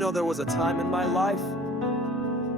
know there was a time in my life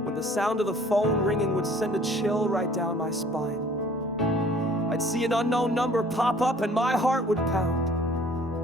when the sound of the phone ringing would send a chill right down my spine. I'd see an unknown number pop up and my heart would pound.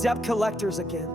Debt collectors again.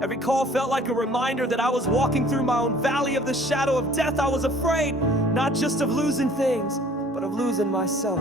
Every call felt like a reminder that I was walking through my own valley of the shadow of death. I was afraid, not just of losing things, but of losing myself.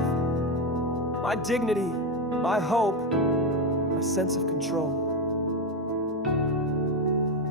My dignity, my hope, my sense of control.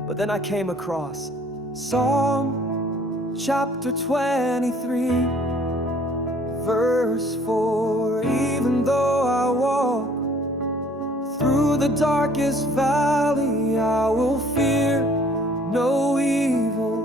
But then I came across Psalm chapter 23, verse 4. Even though I walk through the darkest valley, I will fear no evil,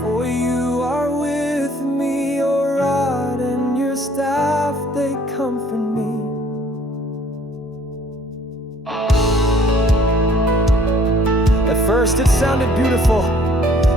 for you are with me. Your rod and your staff, they comfort me. At first it sounded beautiful,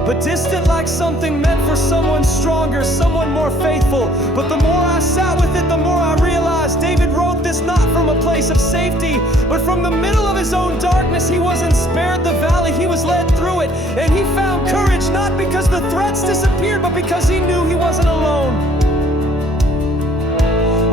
but distant, like something meant for someone stronger, someone more faithful. But the more I sat with it, the more I realized David wrote this not from a place of safety, but from the middle of his own darkness. He wasn't spared the valley, he was led through it. And he found courage, not because the threats disappeared, but because he knew he wasn't alone.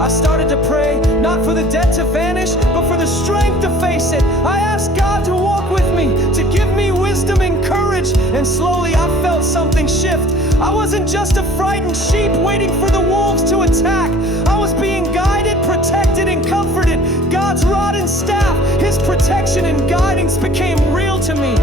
I started to pray, not for the debt to vanish, but for the strength to face it. I asked God to walk with me, to give me wisdom and courage. And slowly I felt something shift. I wasn't just a frightened sheep waiting for the wolves to attack. I was being guided, protected, and comforted. God's rod and staff, his protection and guidance became real to me.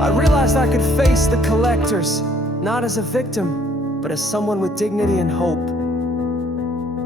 I realized I could face the collectors, not as a victim, but as someone with dignity and hope.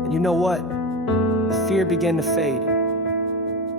And you know what? The fear began to fade.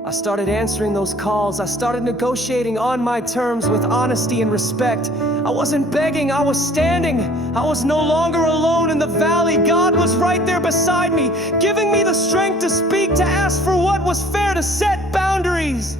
I started answering those calls. I started negotiating on my terms with honesty and respect. I wasn't begging, I was standing. I was no longer alone in the valley. God was right there beside me, giving me the strength to speak, to ask for what was fair, to set boundaries.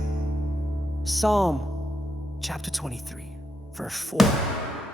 Psalm chapter 23, verse 4.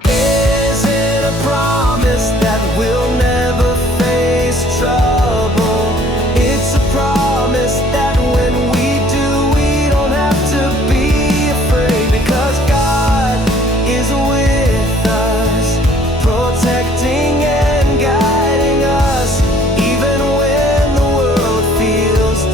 Is it a promise that we'll never face trouble? It's a promise that when we do, we don't have to be afraid, because God is with us, protecting and guiding us, even when the world feels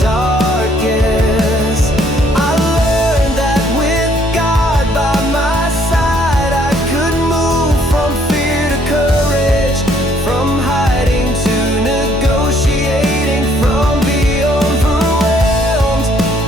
darkest. I learned that with God by my side, I could move from fear to courage, from hiding to negotiating, from being overwhelmed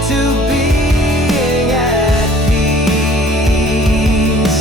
to being at peace.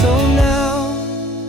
So now,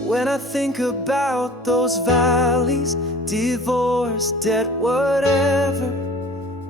when I think about those valleys, divorce, debt, whatever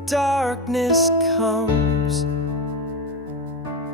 darkness comes,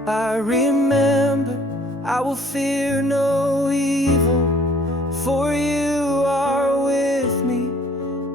I remember I will fear no evil, for you are with me,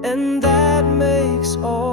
and that makes all